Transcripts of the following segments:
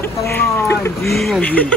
Anjing.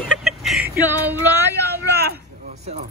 Ya Allah, ya Allah. Oh.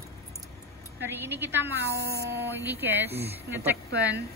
Hari ini kita mau ini guys, ngecek ban.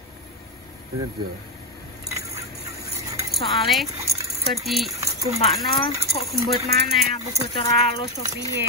Bener ya. Soalnya berdi kumpakno kok gembut mana, apa bocor halus kok piye.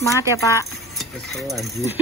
Semangat ya Pak. Kesel anjing.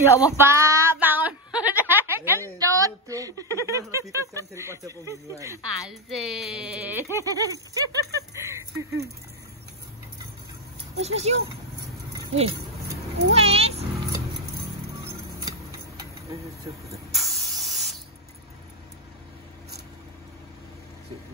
Ya Allah Pak, bangun. Kentut. Lebih kesian daripada pembunuhan. Asik. Wes yuk. Wes.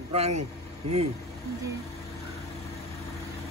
Perang. Ini.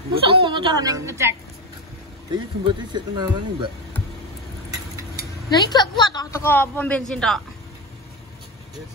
Masa ngono carane ngecek? Iki jembate sik tenanan iki, Mbak. Nah iki gak kuat toh teko pom bensin tok.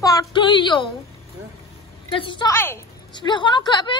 Padha yo. Lah sisoke sebelah kono gak pe?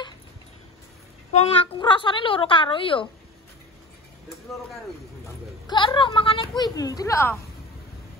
Wong aku rasane loro karo yo. Wis loro karo iki tambal. Gak roh makane kuwi delok.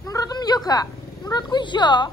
Menurutmu yo gak? Menurutku yo.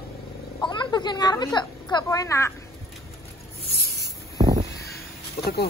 Kok men bagian ngarepe gak enak. Teko.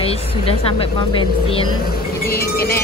Guys, sudah sampai pom bensin. Jadi kita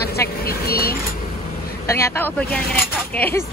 ngecek iki. Ternyata bagian ngeretok guys.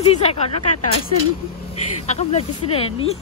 Di sekono katosen. Aku belajar sedeni.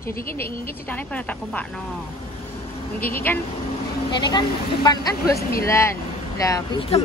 Jadi ini ceritanya pada tak kompakno. Ini kan depan kan 29. Lah aku iki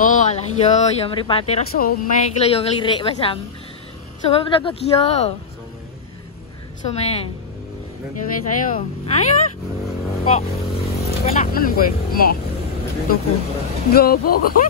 oh lah yo mripate ro somai iki lho yo ngelirik Basam. Coba udah bagi yo. Some. Ya wes ayo. Ayo. Kok enak men gue mau. Tuku. Yo pokok.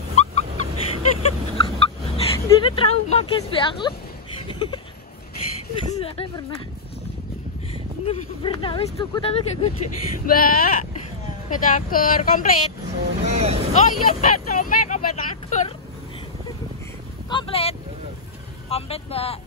Dia trauma guys be aku. Saya pernah wis tuku tapi kayak gede. Mbak. Betakur komplit. Oh iya some kok betakur. Komplit. Komplit, Mbak.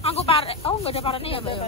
Aku pare. Oh, enggak ada parenya ya, Mbak?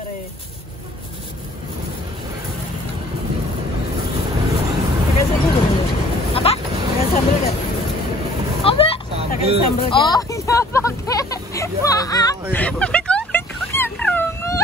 Pakai sambal enggak? Apa? Pakai sambal enggak? Oh, Mbak. Pakai sambal. Oh, iya pakai. Maaf. Aku yang krungu.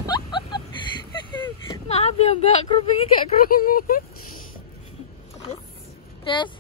Maaf ya, Mbak. Kerupuknya kayak krungu. Terus.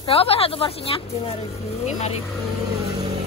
Berapa satu porsinya? 5.000.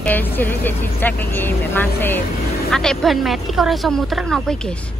Jadi cek iki masih. Ate ban metik ora iso muter kenapa guys?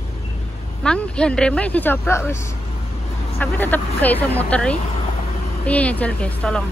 Mang handreme dicoplok wis. Tapi tetep gak iso muter iki. Piye nyejel guys, tolong.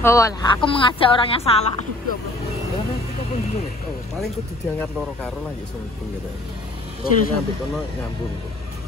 Oh lah, aku mengajak orang yang salah. Aduh, oh, paling kudu diangkat loro karo lah ya sumpung gitu. Terus ambek kono nyambung.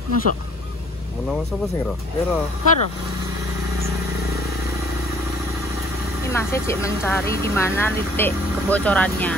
Mosok? Menawa sapa sing ro? Ya ro. Karo. Ini masih cek mencari di mana titik kebocorannya.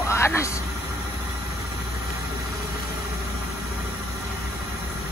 Panas.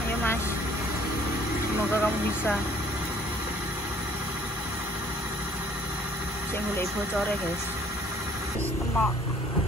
Ayo Mas, semoga kamu bisa. Saya mulai bocor ya guys. Kena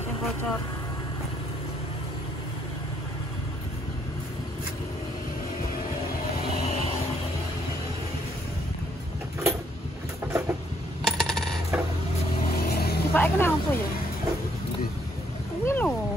yang bocor. Coba kena apa ya? Ini loh.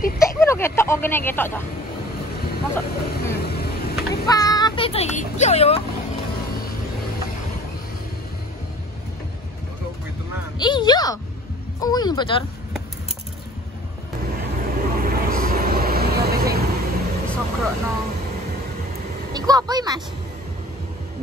Titik gue lo ketok, oh gini ketok dah. Masuk. Pipa titik hijau ya. Iya. Oh ini bocor. Sogrokno. Iku apa ya Mas?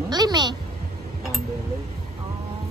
Lime. Oh.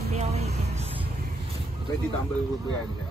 Embel iki guys. Kowe ditambal kuwi aja.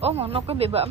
Oh ngono kuwi bebak.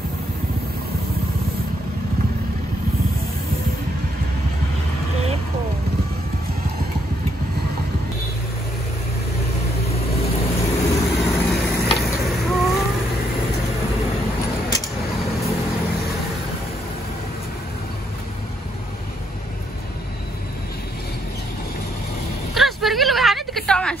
tok, Mas.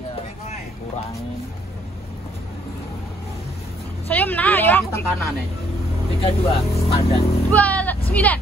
Iya. Kurangin. Saya menang, yo aku tekanane. 32 sepadan. 29.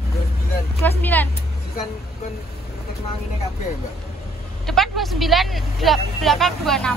29. Kan tek mangine kabeh, Mbak. Depan 29, belakang 26.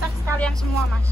Tas sekalian semua, Mas.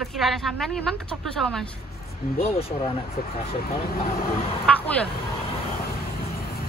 Perkiraan sampean memang kecoblos sama Mas? Mbok wis ora nek fiksasi paling paku. Aku ya?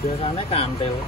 Biasanya kantil.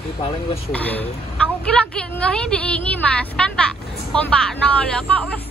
Iki paling wis suwe. Aku ki lagi ngehi diingi Mas, kan tak kompakno lah kok wis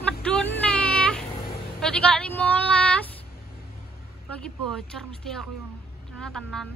medun neh. Berarti kak 15. Lagi bocor mesti aku yo. Ternyata tenan.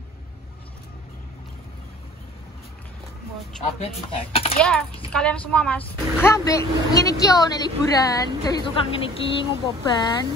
Bocor. Kabeh dicek. Ya, sekalian semua Mas. Ambek ngene iki yo nek liburan, jadi tukang ngene iki ngopoban.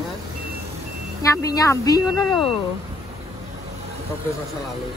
Nyambi-nyambi ngono lho. Kobes masa lalu.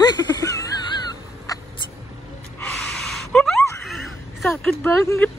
Sakit banget.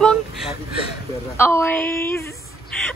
Wong always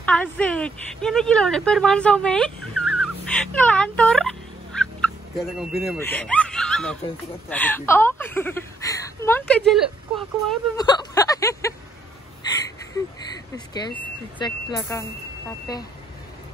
asik. Ngene iki lho nek Berman Somei ngelantur. Dia ngombine mereka. Naben surat sakit. Oh. Mangka jelek ku wae bapak. Wes guys, dicek belakang kabeh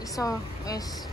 iso wes.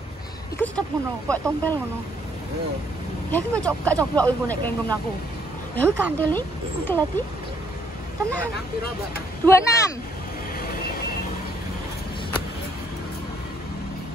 Iku tetep ngono, kok tompel ngono. Iya. Lah iki gak coblok iku nek kenggong aku. Lah iki kantil iki kelati. Tenang. 26.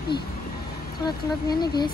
Nih. Kelet-keletnya nih, guys.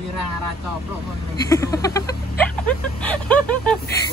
Kira ora coplok kon.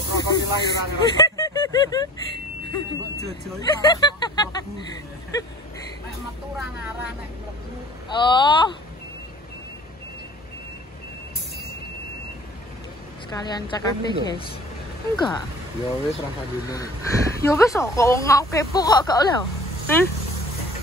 Rokok ilang ora ora. Mbok jojol iki mlebu. Nek metu ora ngarah nek mlebu. Oh. Sekalian cek kabeh, guys. Enggak. Ya wis rasa gini. Ya wis kok ngau kepo kok gak oleh.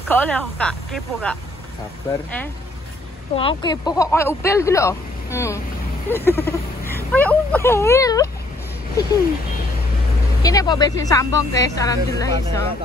Gak oleh Kak, kepo Kak. Sabar. Ngau kepo kok kayak upil gitu loh. Kayak upil. Ini apa bensin sambung guys, alhamdulillah iso.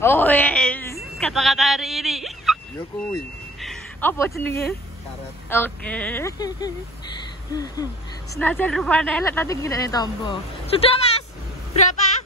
Oh yes, kata-kata hari ini. Ya kuwi. Apa jenenge? Karet. Oke. Senajan rupanya elek tadi gini tombol. Sudah Mas? Berapa?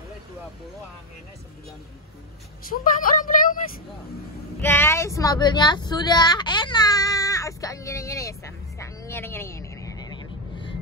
Boleh 20, anginnya 9.000. Sumpah orang beliau Mas. Guys, mobilnya sudah enak. Sekarang gini-gini, sekarang gini-gini.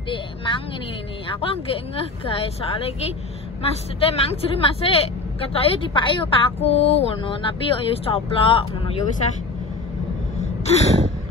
Di mang ini. Aku lagi ngeh guys, soalnya ki maksudnya mang jadi masih katanya dipakai yo paku ngono, tapi yo wis coplok ngono yo wis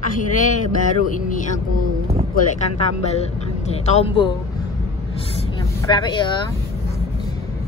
akhirnya baru ini aku golekkan tambal anjay tombo. Apa ya?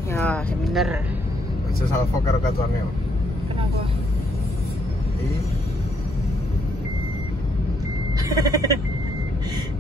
Ya, sebener. Aja salvo karo kacane. Kenapa?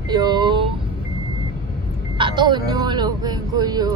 Yo. Tak tonyo loh kengko yo.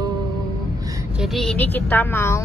Jadi ini kita mau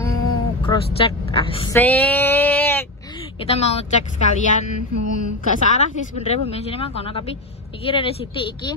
cross check asik. Kita mau cek sekalian gak searah sih sebenarnya bensinnya mah kono tapi iki rene sithik iki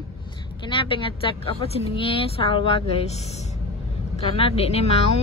kene pengen ngecek apa jenenge Salwa guys. Karena dekne mau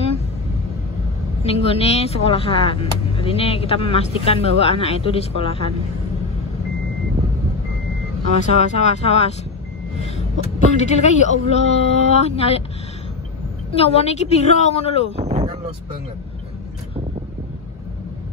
ning gone sekolahan. Jadi ini kita memastikan bahwa anak itu di sekolahan. Awas. Bang Didil kan ya Allah, nyawane iki piro ngono lho. Kan los banget.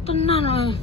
Tenan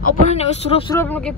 apa nek wis surup-surup lagi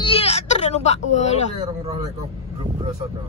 iya terus numpak walah. Orang roh lek kok berasa to.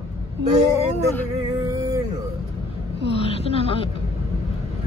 Wah, tenan ae.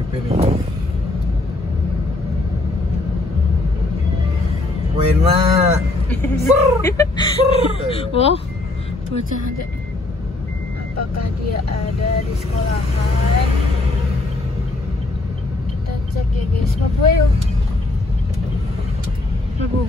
Dipeni. Wena. Oh, bocah aja. Apakah dia ada di sekolahan? Kita cek ya guys. Apa yuk? Mlebu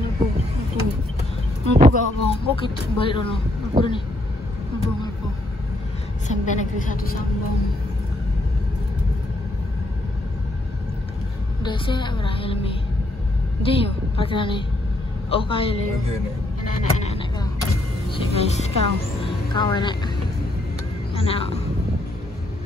gak ngomong gitu balik dulu. Mlebu nih. Mlebu. Sampai negeri 1 Sambong. Dase ora helme. Ndi yo parkirane. Oh kae le. Enak kau. Sik guys, kau enak. Enak.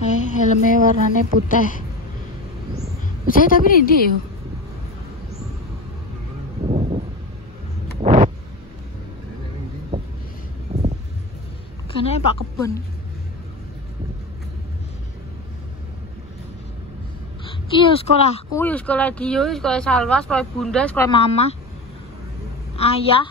Helmnya warnanya putih. Putih tapi ndi yo. Karena Pak Kebon. Ki sekolahku, sekolah dia, sekolah Salwa, sekolah Bunda, sekolah Mama. Ayah,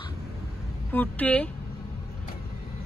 Bude.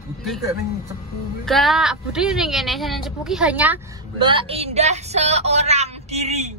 Bude gak ning cepu. Gak, Bude ning kene seneng cepu ki hanya Mbak Indah seorang diri.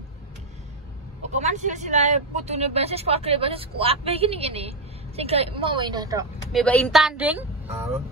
Okuman silsilah putune basis keluarga basis kuabe iki ning kene. Sing gak mau Indah tok. Mbak Intan ding. Al.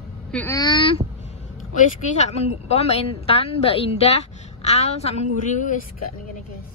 Wis ki sak Mbak Intan, Mbak Indah, Al sak mengguri wis gak ning kene, guys.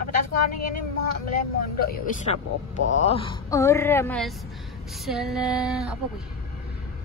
Apa tak sekolah ning kene mau mleh mondok ya wis ra apa-apa. Ora Mas. Salah apa kuwi?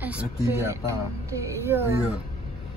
SP apa? Iya.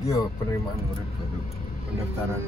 Iya, penerimaan murid baru. Pendaftaran.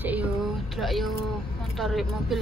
Sik yo, delok yo motor mobil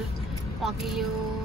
lagi yo.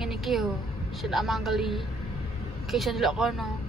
Ngene iki yo, sing tak mangkeli. Ki iso delok kono.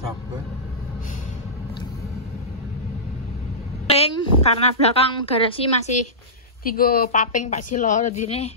Capek. Karena belakang garasi masih digo paping Pak Silo tadi ini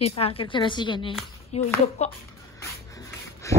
di parkir garasi gini. Yuk kok.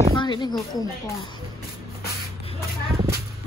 Mang ini gue kumpul.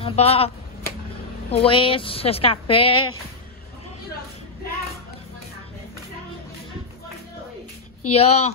Apa? Wes kabeh. Yo.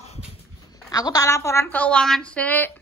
Aku tak laporan keuangan sih.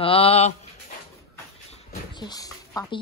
Oh. Yes, papi.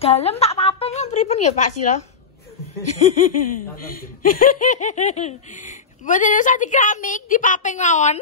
Dalam tak papeng yang pripun ya Pak Silo? Buat usah di keramik, di papeng mawon.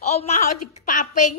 Omah di papeng.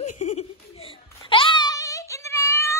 Hei, Indreo.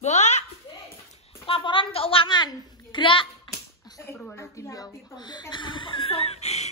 Mbak, laporan keuangan. Gerak. Astagfirullahaladzim ya Allah.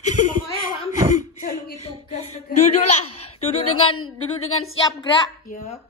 Pokoknya awak jaluk itu tugas. Duduklah, duduk dengan siap gerak. Ya.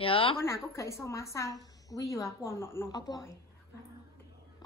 Ya. Aku gak iso masang kuwi yo aku ono apa?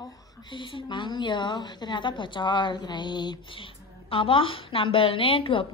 Oh, mang ya, ternyata bocor kirain. Apa nambalnya 20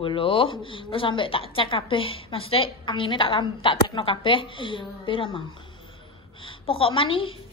terus sampai tak cek kabeh, maksudnya anginnya tak cekno kabeh. Iya. Pira mang? Pokok mana nih?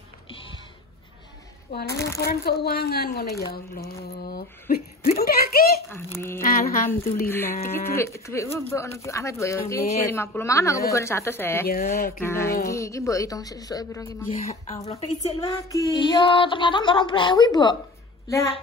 Walah laporan keuangan ngono ya Allah. Wih, duit ndake? Amin. Alhamdulillah. Iki duit mbok ono ki awet mbok ya iki 50. Mangan aku bogone 100 ya. Iya, nah, iki mbok hitung sesuk pira ki, Mang? Ya Allah, kok ijek lagi. Iya, ternyata 20.000, Mbok. Lah,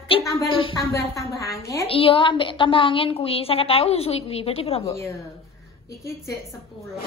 tambah angin. Iya, ambek tambah angin kuwi 50.000 susu kuwi. Berarti pira, Mbok? Iya. Iki jek 10.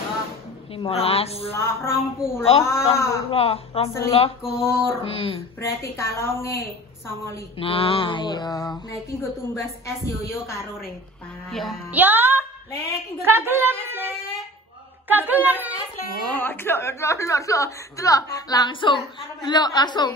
15. 20. Oh, 20. Selikur. Berarti kalonge 29. Nah, iya. Nah, iki nggo tumbas es yoyo karo Repa. Yo. Yo. Lek iki nggo Kagelan. Kagelan. Oh, delok. Langsung.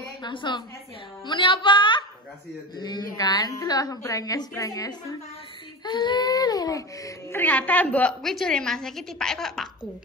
Muni apa? Makasih ya, Dik. Kan, langsung brenges. Ternyata Mbok kuwi jare Mas iki tipake koyo paku.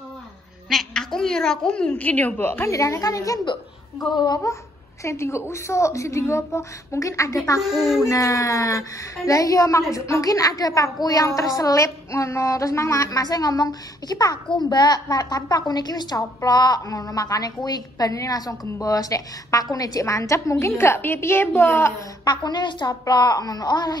Oh. Nek aku ngira aku mungkin ya, Mbok. Kan dene kan iki Mbok nggo apa? Sing dienggo usuk, sing dienggo apa? Mungkin ada paku. Nah, lah iya mungkin ada paku yang terselip ngono. Terus Mas ngomong, "Iki paku, Mbak, tapi pakune iki wis coplok." Ngono makane kuwi banine langsung gembos. Nek pakune cek mancep mungkin gak piye-piye, Mbok. Pakune wis coplok ngono. Oh, lah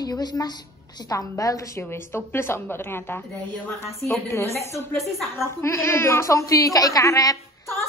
ya wis Mas. Terus tambal terus ya wis tubles kok Mbak ternyata. Lah ya makasih ya. Nek tubles sih sak rohku kene langsung dikai karet.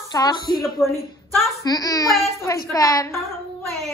Cos dileboni cos.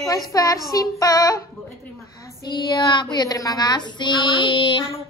Wes bar simple. Mbok terima kasih. Iya, aku ya terima kasih. Anu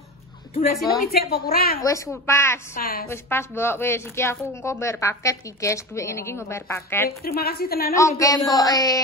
durasine ijek apa kurang? Wes pas, Mbok. Wes iki aku engko bayar paket iki, guys. Duit ngene iki engko bayar paket. Terima kasih tenanan. Oke, Mbok.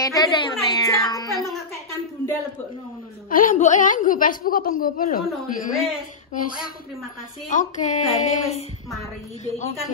Dadah, Aku memang ngekekkan Bunda lebokno ngono lho. Alah mbok ya nggo Facebook apa nggo apa lho? Ngono ya wis. Pokoknya aku terima kasih. Oke. Bane wis mari. Dek iki kan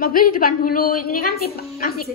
mobil di depan dulu. Ini kan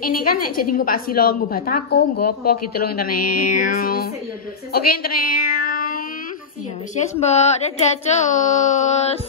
ini kan nek jadi nggo Pak Silo, nggo batako, nggo apa gitu loh internet. Oke internet. Ya wis Mbak, dadah cus.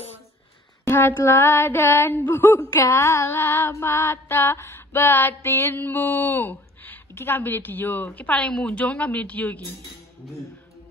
Lihatlah dan bukalah mata batinmu. Iki kambine Dio. Iki paling munjung kambine Dio iki.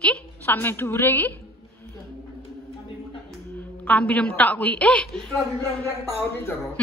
Ki same dhuwure iki. Kambine mentok kuwi. Iki kambing pirang-pirang tahun iki, Jaro.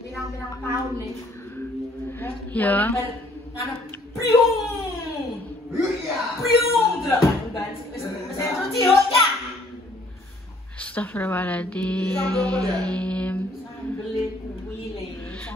Pirang-pirang tahun nih. Ya. Anu priung. Priung delok ban. Wis cuci yo ya. Astagfirullahaladzim. Sambele kuwi le.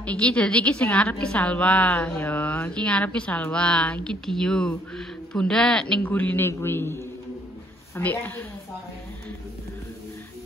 Iki dadi iki sing ngarep ki Salwa ya. Iki ngarep ki Salwa, iki Dio. Bunda ning gurine kuwi. Ambek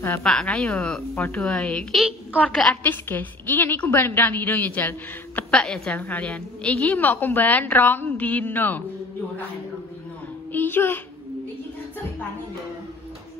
bapak kayo padha ae. Iki keluarga artis, guys. Iki kan iku kumbahan pirang dino ya, Jal. Tebak ya, Jal kalian. Iki mau kumbahan 2 dino. Yo ora rong dino. Iya. Iki kan ceritane ya.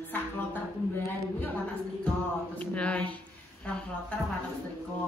Sak kloter kumbahan kuwi ora tak setrika. Terus rong kloter ora tak setrika.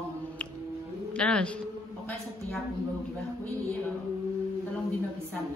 Terus Pokoknya setiap umbah-umbah kuwi 3 dino pisan.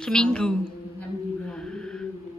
seminggu. 6 dino.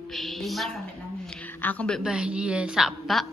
5 sampai 6 dino. Aku mbek Mbah ya sabak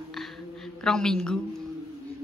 2 minggu.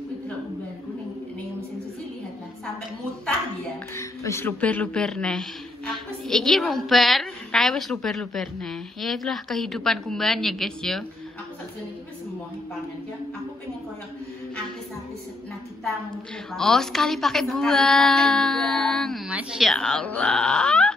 Kuwi delok umbahanku ning mesin cuci lihatlah sampai mutah dia. Wis luber-luber neh. Aku sih Iki luber, kayak wis luber-luber neh. Ya itulah kehidupan kumbahan ya, guys ya. aku sakjane iki wis semua pangan ya. Aku pengen koyo artis-artis Nagita mungkin ya. Oh, sekali pakai buang. Masya Allah.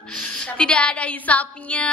Tidak ada hisapnya.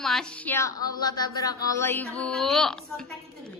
Masya Allah, tabarakallah Ibu.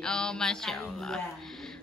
Oh, Masya Allah.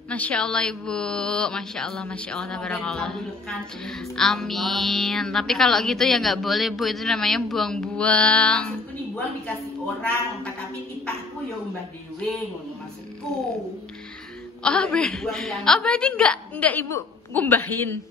Masya Allah Ibu. Masya Allah, Masya Allah, tabarakallah. Amin. Tapi kalau gitu ya nggak boleh Bu, itu namanya buang-buang. Maksudku dibuang dikasih orang, tapi pipaku ya umbah dhewe ngono maksudku. Oh, berarti nggak Ibu kumbahin.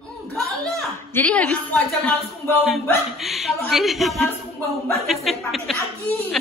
Enggak lah. Jadi habis Aku aja males umbah-umbah. Kalau aku males umbah-umbah ya saya pakai lagi.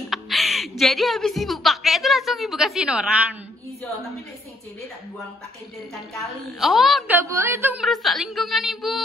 Jadi habis Ibu pakai itu langsung Ibu kasihin orang. Iya, tapi nek sing cewek tak buang tak kenderkan kali. Oh, nggak boleh itu merusak lingkungan Ibu.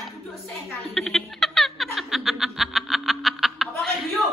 Tak duduk seh kali ini. Apa kayak biu?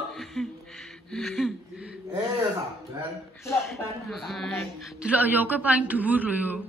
Sabar. Delok ban dulu sampe. Delok ya kowe paling dhuwur lho yo.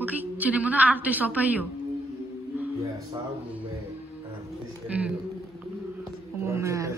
Oke, jenenge mana artis apa yo? Biasa umumnya artis Umumnya.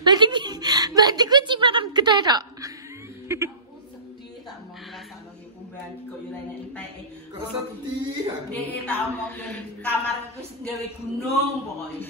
Berarti ku cipratan gede tok. Aku sedih tak mau ngerasa lagi kumbahan kok yo enek enteke. Kok sedih aku. Dek tak mau di kamar wis gawe gunung pokoknya.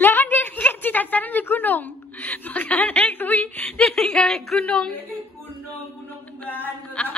Lah kan dia kan cita-citane di gunung. Makane kuwi dia gawe gunung. Gunung kumbahan yo tak.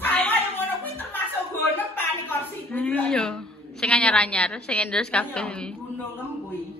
Saya yang ngono kuwi termasuk gunung panik kursi. Iya. Sing anyar-anyar, sing endorse kabeh kuwi. Gunung kan kuwi.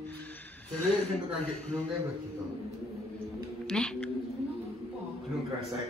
Jadi sing tukang gunung kae begitu. Neh. Gunung Kresek.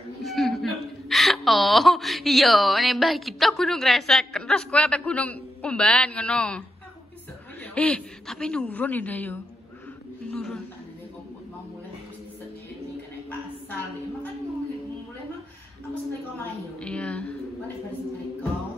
Oh, iya, nek Mbah kita gunung Kresek, terus kowe apa gunung Kumbahan ngono. Aku bisa ya. Tapi nurun ya yo. Nurun. Tandane komput mau mulai terus disedeni kena pasal nih. Makanya mulai mah aku setrika main yo. Iya. Balik dari setrika.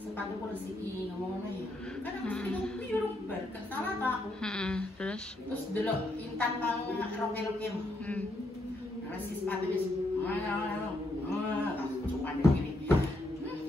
Sepatu polisi ngomong ngono ya. Kan aku setrika kuwi yo rumbar, gak salah ta aku. Terus Delok intan nang roke-roke. Si sepatu wis cukane gini.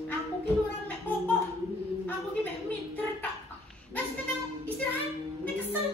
Aku ki ora mek pokok. Aku ki mek minder tok. Wis ketemu istirahat, nek kesel.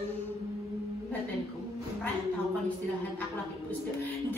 Badanku, ora tau kan istirahat, aku lagi istirahat.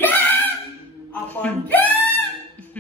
Apa ndak?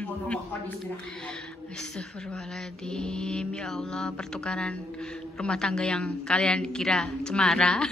Ono kok istirahat. Astagfirullahaladzim. Ya Allah, pertukaran rumah tangga yang kalian kira cemara.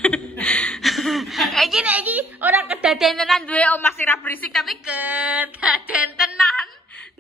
Iki orang kedaden tenan duwe omah sing ra berisik, tapi kedaden tenan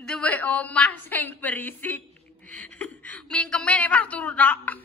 duwe omah sing berisik. Mingkeme nek pas turu tok.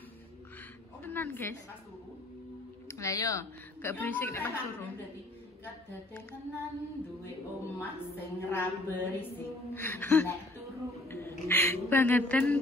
Tenan, guys. Lah yo, gak berisik nek pas turu. Kedaden tenan duwe omah sing ra berisik. Nek turu bangetan.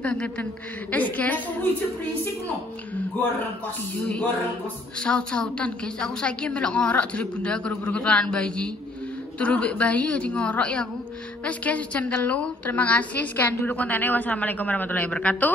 Guys. Saut-sautan guys. Aku saiki melok ngorok dari bunda guru-guru keturunan bayi. Turu bayi jadi ngorok ya aku. Wes guys jam 3. Terima kasih sekian dulu kontennya. Wassalamualaikum warahmatullahi wabarakatuh.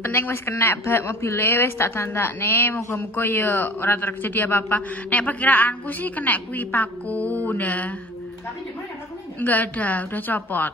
Penting wes kena bak mobilnya wes tak dandakne. Moga-moga ya ora terjadi apa-apa. Nek perkiraanku sih kena kuwi paku ndah. Tapi di mana pakunya? Enggak ada, udah copot.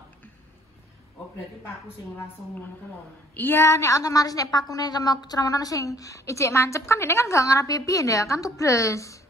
Oh berarti paku sing langsung ngono ke lho. Iya, nek otomatis nek pakune sama ceramana sing ijek mancep kan ini kan gak ngarep piye ndak kan tubles.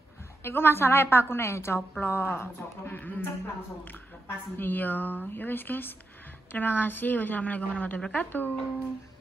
Iku masalahnya pakune coplok. Langsung lepas. Iya, ya wes guys. Terima kasih. Wassalamualaikum warahmatullahi wabarakatuh.